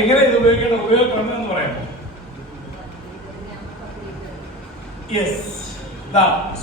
എങ്ങനെ ഇത് ഉപയോഗിക്കേണ്ട ഉപയോഗക്രമം എന്ന് പറയുമ്പോൾ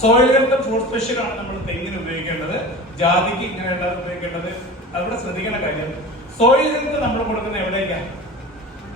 സോയിൽ ഹെൽത്ത് ഫ്രൂട്ട് സ്പെഷ്യൽ ആണ് നമ്മൾ തെങ്ങിന് ഉപയോഗിക്കേണ്ടത്. ജാതിക്ക് ഇങ്ങനെയുള്ള ഉപയോഗിക്കേണ്ടത്. അവിടെ ശ്രദ്ധിക്കേണ്ട കാര്യം, സോയിൽ ഹെൽത്ത് നമ്മൾ കൊടുക്കുന്ന എവിടേക്കാണ്?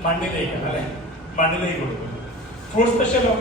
മണ്ണിലേക്കാണ് അല്ലെ? മണ്ണിലേക്ക് കൊടുക്കുന്നു. ഫ്രൂട്ട് സ്പെഷ്യലോ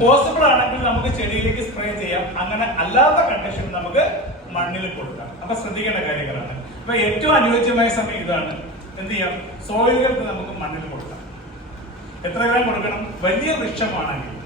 പോസിബിൾ ആണെങ്കിൽ നമുക്ക് ചെടിയിലേക്ക് സ്പ്രേ ചെയ്യാം. അങ്ങനെ അല്ലാത്ത കണ്ടീഷൻ നമുക്ക് മണ്ണിൽ കൊടുക്കാം. അപ്പൊ ശ്രദ്ധിക്കേണ്ട കാര്യങ്ങളാണ്. അപ്പൊ ഏറ്റവും അനുയോജ്യമായ സമയം ഇതാണ്. എന്ത് ചെയ്യാം? സോയിൽ ഹെൽത്ത് നമുക്ക് മണ്ണിൽ കൊടുക്കാം. എത്ര ഗ്രാം കൊടുക്കണം? വലിയ വൃക്ഷമാണെങ്കിൽ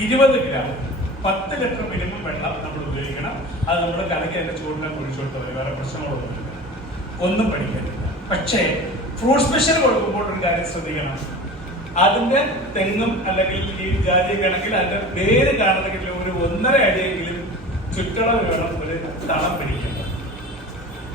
20 ഗ്രാം, 10 ലിറ്റർ മിനിമം വെള്ളം നമ്മൾ ഉപയോഗിക്കണം. അത് നമ്മൾ കലക്കി അതിന്റെ ചൂടിനെ ഒഴിച്ചു കൊടുത്താൽ മതി. വേറെ പ്രശ്നങ്ങളൊന്നുമില്ല, ഒന്നും പഠിക്കാനില്ല. പക്ഷേ ഫ്രൂട്ട് സ്പെഷ്യൽ കൊടുക്കുമ്പോൾ ഒരു കാര്യം ശ്രദ്ധിക്കണം. അതിന്റെ തെങ്ങും അല്ലെങ്കിൽ ഈ ജാതിയൊക്കെ ആണെങ്കിൽ അതിന്റെ വേര് കാണണമെങ്കിൽ ഒരു 1.5 അടിയെങ്കിലും ചുറ്റളവ് വേണം ഒരു തളം പിടിക്കേണ്ടത്.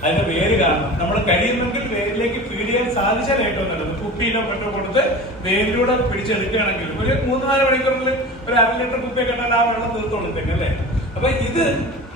അതിന്റെ വേര് കാണണം. നമ്മൾ കഴിയുമെങ്കിൽ വേരിലേക്ക് ഫീഡ് ചെയ്യാൻ സാധിച്ചാൽ ഏറ്റവും നല്ലത്. കുപ്പിയിലോ മറ്റോ കൊടുത്ത് വേരിലൂടെ പിടിച്ചെടുക്കുകയാണെങ്കിൽ ഒരു 3-4 മണിക്കൂറിൽ ഒരു 1/2 ലിറ്റർ കുപ്പിയൊക്കെ കണ്ടാൽ ആ വെള്ളം തീർത്തോളും തെങ്ങ് അല്ലേ? അപ്പൊ ഇത്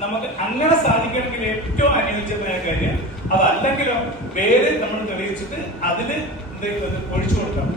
നമുക്ക് അങ്ങനെ സാധിക്കണമെങ്കിൽ ഏറ്റവും അനുയോജ്യമായ കാര്യം. അതല്ലെങ്കിലോ വേര് നമ്മൾ തെളിയിച്ചിട്ട് അതിന് എന്തെങ്കിലും ഒഴിച്ചു കൊടുക്കണം.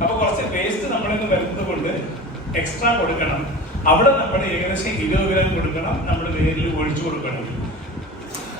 അപ്പൊ കുറച്ച് വേസ്റ്റ് നമ്മളിന്ന് വരുന്നത് കൊണ്ട് എക്സ്ട്രാ കൊടുക്കണം. അവിടെ നമ്മൾ ഏകദേശം 20 ഗ്രാം കൊടുക്കണം. നമ്മൾ വേരിൽ ഒഴിച്ചു കൊടുക്കണം.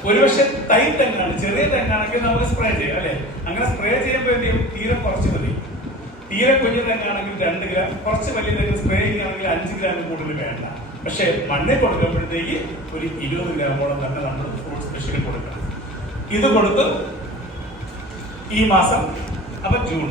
ഒരുപക്ഷെ തൈ തെങ്ങാണ്, ചെറിയ തെങ്ങാണെങ്കിൽ നമുക്ക് സ്പ്രേ ചെയ്യാം അല്ലെ? അങ്ങനെ സ്പ്രേ ചെയ്യുമ്പോൾ എന്ത് ചെയ്യും? തീരെ കുറച്ച് മതി. തീരെ കുഞ്ഞു തെങ്ങാണെങ്കിൽ 2 ഗ്രാം, കുറച്ച് വലിയ തെങ്ങ് സ്പ്രേ ചെയ്യുകയാണെങ്കിൽ 5 ഗ്രാം കൂടുതൽ വേണ്ട. പക്ഷെ മണ്ണിൽ കൊടുക്കുമ്പോഴത്തേക്ക് ഒരു 20 ഗ്രാമോളം തന്നെ നമ്മൾ ഫ്രൂട്ട് സ്പെഷ്യൽ കൊടുക്കണം. ഇത് കൊടുത്ത് ഈ മാസം, അപ്പൊ ജൂൺ,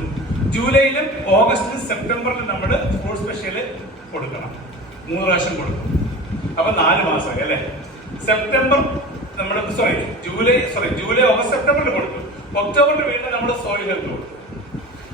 ജൂലൈയിലും ഓഗസ്റ്റിലും സെപ്റ്റംബറിലും നമ്മൾ ഫ്രൂട്ട് സ്പെഷ്യൽ കൊടുക്കണം. 3 പ്രാവശ്യം കൊടുക്കും. അപ്പൊ 4 മാസമായി അല്ലെ? സെപ്റ്റംബർ നമ്മൾ ജൂലൈ, ഓഗസ്റ്റ്, സെപ്റ്റംബറിൽ കൊടുക്കും. ഒക്ടോബറിൽ വീണ്ടും നമ്മൾ സോയിൽ ഹെൽത്ത് കൊടുക്കും.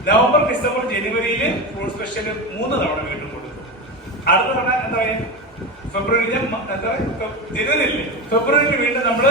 നവംബർ, ഡിസംബർ, ജനുവരിയിൽ ഫ്രൂട്ട് സ്പെഷ്യൽ 3 തവണ വീണ്ടും കൊടുക്കും. അടുത്ത തവണ എന്താ ജനുവരിയില്ലേ? ഫെബ്രുവരിയിൽ വീണ്ടും നമ്മൾ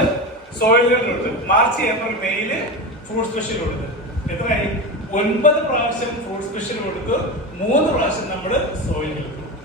സോയിൽ ഹെൽത്ത് കൊടുക്കും. മാർച്ച്, ഏപ്രിൽ, മെയ്യില് ഫ്രൂട്ട് സ്പെഷ്യൽ കൊടുക്കും. എത്രയായി? 9 പ്രാവശ്യം ഫ്രൂട്ട് സ്പെഷ്യൽ കൊടുക്കും. 3 പ്രാവശ്യം നമ്മൾ സോയിൽ ഹെൽത്ത് കൊടുക്കും.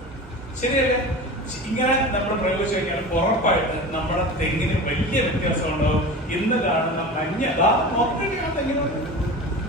ശരിയല്ലേ? ഇങ്ങനെ നമ്മൾ പ്രയോഗിച്ചു കഴിഞ്ഞാൽ ഉറപ്പായിട്ട് നമ്മുടെ തെങ്ങിന് വലിയ വ്യത്യാസം ഉണ്ടാവും. ഇന്ന് കാണുന്ന മഞ്ഞ തെങ്ങിന്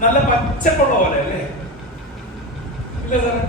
നല്ല പച്ചപ്പുള്ള പോലെ അല്ലേ? ഇല്ല സാറേ?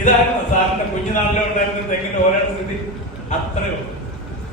ഇതായിരുന്നു സാറിന്റെ കുഞ്ഞുനാളിലെ ഉണ്ടായിരുന്ന തെങ്ങിന്റെ ഓലയുടെ സ്ഥിതി. അത്രയോ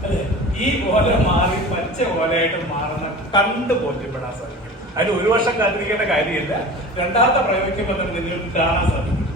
അല്ലെ? ഈ ഓല മാറി പച്ച ഓലയായിട്ട് മാറുന്ന കണ്ടു ബോധ്യപ്പെടാൻ സാധിക്കും. അതിന് 1 വർഷം കാത്തിരിക്കേണ്ട കാര്യമില്ല. രണ്ടാമത്തെ പ്രയോഗിക്കുമ്പോൾ തന്നെ നിങ്ങൾക്ക് കാണാൻ സാധിക്കും.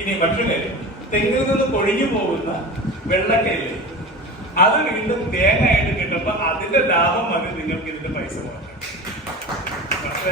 ഇനി മറ്റൊരു കാര്യം, തെങ്ങിൽ നിന്ന് കൊഴിഞ്ഞു പോകുന്ന വെള്ളക്കയില് അത് വീണ്ടും തേങ്ങയായിട്ട് കിട്ടുമ്പോ അതിന്റെ ലാഭം മതി നിങ്ങൾക്ക് ഇതിന്റെ പൈസ കൊടുക്കാൻ. അത്ര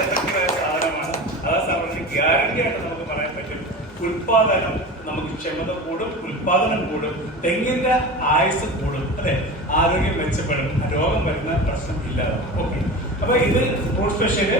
എഫക്റ്റീവായ സാധനമാണ്. അതാ സാറിന് ഗ്യാരണ്ടി ആയിട്ട് നമുക്ക് പറയാൻ പറ്റും. ഉൽപാദനം നമുക്ക് ക്ഷമത കൂടും, ഉൽപാദനം കൂടും, തെങ്ങിന്റെ ആയുസ് കൂടും അല്ലെ? ആരോഗ്യം മെച്ചപ്പെടും, രോഗം വരുന്ന പ്രശ്നം ഇല്ലാതാവും. ഓക്കെ, അപ്പൊ ഇത് ഫ്രൂട്ട് സ്പെഷ്യല്